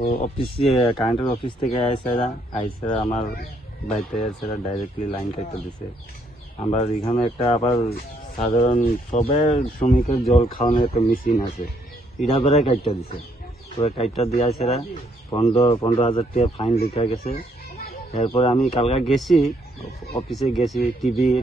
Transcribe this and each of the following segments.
ও অফিসে কারেন্টের অফিস থেকে আইসে আমার বাড়িতে এসে ডাইরেক্টলি লাইন কেটে দিছে। আমরা এখানে একটা আবার সাধারণ সবে শ্রমিকের জল খাওয়ানোর একটা মেশিন আছে, এটা বেড়ে কাটটা দিছে। পুরো কাটটা দিয়ে আসে 15,000 টাকা ফাইন লেখা গেছে। এরপরে আমি কালকে গেছি অফিসে, গেছি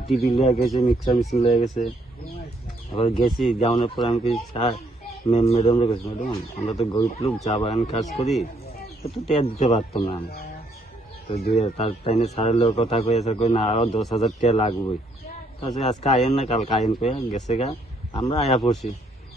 টিভি লিয়ে গেছে, মিক্সার মেশিন লিয়ে গেছে। এবার গেছি যাওয়ানোর পরে আমি স্যার ম্যাডামরা গেছি, ম্যাডাম আমরা তো গরিব লোক, চা বাগান কাজ করি, তো টেয়ার দিতে পারতাম না আমি। তো তার টাইমে স্যারের লোক কথা কয়েছে, কই না আরও 10,000 টাকা লাগবে। তাছাড়া আজকে আয়েন না, কালকে আয়েন করে গেছে গা, আমরা আয়া পড়ছি।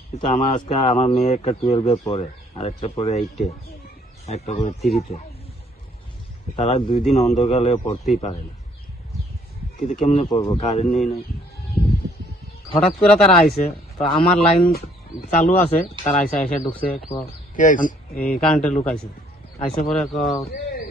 কিন্তু আমার আজকে আমার মেয়ে একটা 12-এ পড়ে, আর একটা পড়ে 8-এ, একটা পড়ে 3-তে। তারা 2 দিন অন্ধকারে পড়তেই পারে না, কিন্তু কেমনে পড়বো, কারেন্ট নেই নাই। হঠাৎ করে তারা আইছে, তো আমার লাইন চালু আছে, তারা আইসে ঢুকছে, এই কারেন্টের লোক আইসে পরে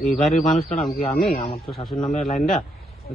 এই বাড়ির মানুষ কারণ কি আমি, আমার তো শাশুর নামের লাইনটা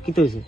কি তো হয়েছে,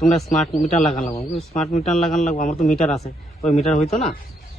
তোমরা স্মার্ট মিটার লাগান লাগবো। স্মার্ট মিটার লাগান লাগবো, আমার তো মিটার আছে, ওই মিটার হইতো না,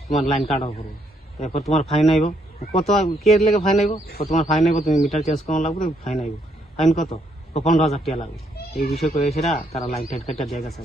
তোমার লাইন কাটাও করবো, এরপর তোমার ফাইন আইব। কত কে লেগে ফাইন আইব, তোমার ফাইন আইব, তুমি মিটার চেঞ্জ করা লাগবে, ফাইন আইব। ফাইন কত, 15,000 টাকা লাগবে। এই বিষয় করে সেটা তারা লাইন টাইট কাটা দিয়ে গেছে।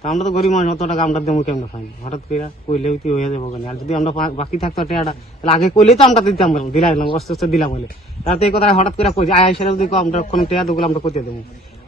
তা আমরা তো গরিব মানুষ, অত টাকা আমরা দেবো কেমন ফাইন, হঠাৎ করে কইলেও কি হয়ে যাবো কেন। আর যদি আমরা বাকি থাকতো টাকাটা, তাহলে আগে কইলেই তো আমরা দিতাম, দিলাম আস্তে আস্তে দিলাম বলে। তাতে এই কথা হঠাৎ করে কই আয় সেটা যদি আমরা কোনো টাকা দেবো আমরা করতে দেবো।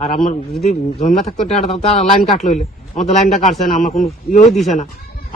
আর আমরা যদি জমা থাকতো টাকাটা, তারা লাইন কাট লইলে, আমার তো লাইনটা কাটছে না, আমার কোনো ইয়েও দিছে না।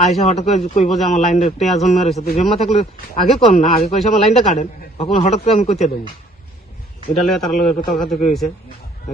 আয়সা হঠাৎ করে কইব যে আমার লাইনের টেয়া জন্মে রয়েছে, তো জমা থাকলে আগে কম না, আগে কইসে আমার লাইনটা কাটেন, তখন হঠাৎ করে আমি করতে দেবো। এটা লেগে তার লোক তর্কাতে হয়েছে,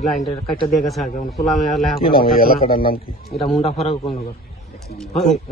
লাইনটা কাটটা দিয়ে গেছে। আগে খোলা এটা মুন্ডাফাড়া কোনগর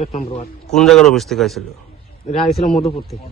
1 নম্বর ওয়ার্ড। কোন জায়গার অফিস থেকে আইছিল? এটা আইছিল মধুপুর থেকে।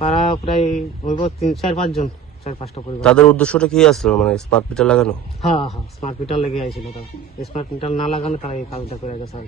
পাড়া প্রায় হইব 4-5 জন, 4-5টা পরিবার। তাদের উদ্দেশ্যটা কি আসলো, মানে স্মার্ট মিটার লাগানো? হ্যাঁ, স্মার্ট মিটার লেগে আইছিল। তারা স্মার্ট মিটার না লাগানো তারা এই কাজটা করে গেছে।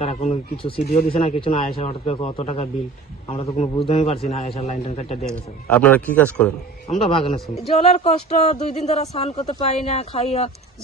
তারা কোনো কিছু সিডিও দিছে না, কিছু না। আয়সা হঠাৎ করে কত টাকা বিল, আমরা তো কোনো বুঝতেই পারছি না। আয়সা লাইন কাটটা দিয়ে গেছে। আপনারা কি কাজ করেন? আমরা বাগানে শুনি। জলের কষ্ট, 2 দিন ধরে স্নান করতে পারি না,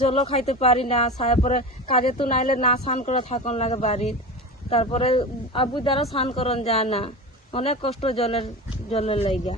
জলও খাইতে পারি না। তারপরে কাজে তো নাইলে না স্নান করে থাকুন লাগে বাড়ির। তারপরে আবু দ্বারা স্নান করন যায় না, অনেক কষ্ট জলের লাইগা।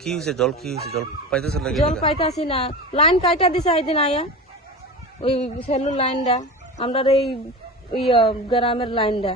কি হয়েছে, জল কি হয়েছে, জল পাইতেছেন নাকি? জল পাইতাছি না, লাইন কাটা দিছে একদিন আয়া, ওই সেলুর লাইনটা, আমরা এই গ্রামের লাইনটা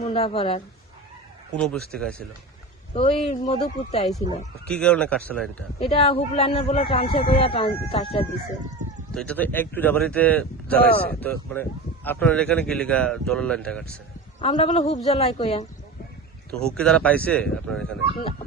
মুন্ডাপাড়ার। কোন অফিস থেকে আইছিল? ওই মধুপুরতে আইছিল। কি কারণে কাটছে লাইনটা? এটা হুপ লাইনের বলে ট্রান্সফার করে কাটটা দিছে। তো এটা তো একটু বাড়িতে জ্বালাইছে, তো মানে আপনার এখানে কি লিগা জলের লাইনটা কাটছে? আমরা বলে হুপ জ্বালাই কইয়া। তো হুক কি তারা পাইছে আপনার এখানে?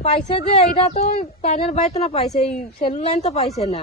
পাইছে যে এটা তো পাইনের বাড়িতে না পাইছে, এই সেলুর লাইন তো পাইছে না।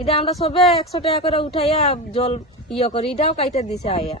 এটা আমরা সবে 100 টাকা করে উঠাইয়া জল করি, এটাও কাইতে দিছে আয়া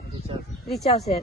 রিচার্জের।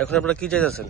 এখন আপনারা কি চাইতেছেন?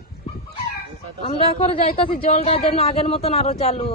আমরা এখন যাইতাছি জলটা যেন আগের মতন আরো চালু,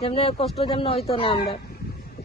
যেমন কষ্ট যেমন হইতো না আমরা।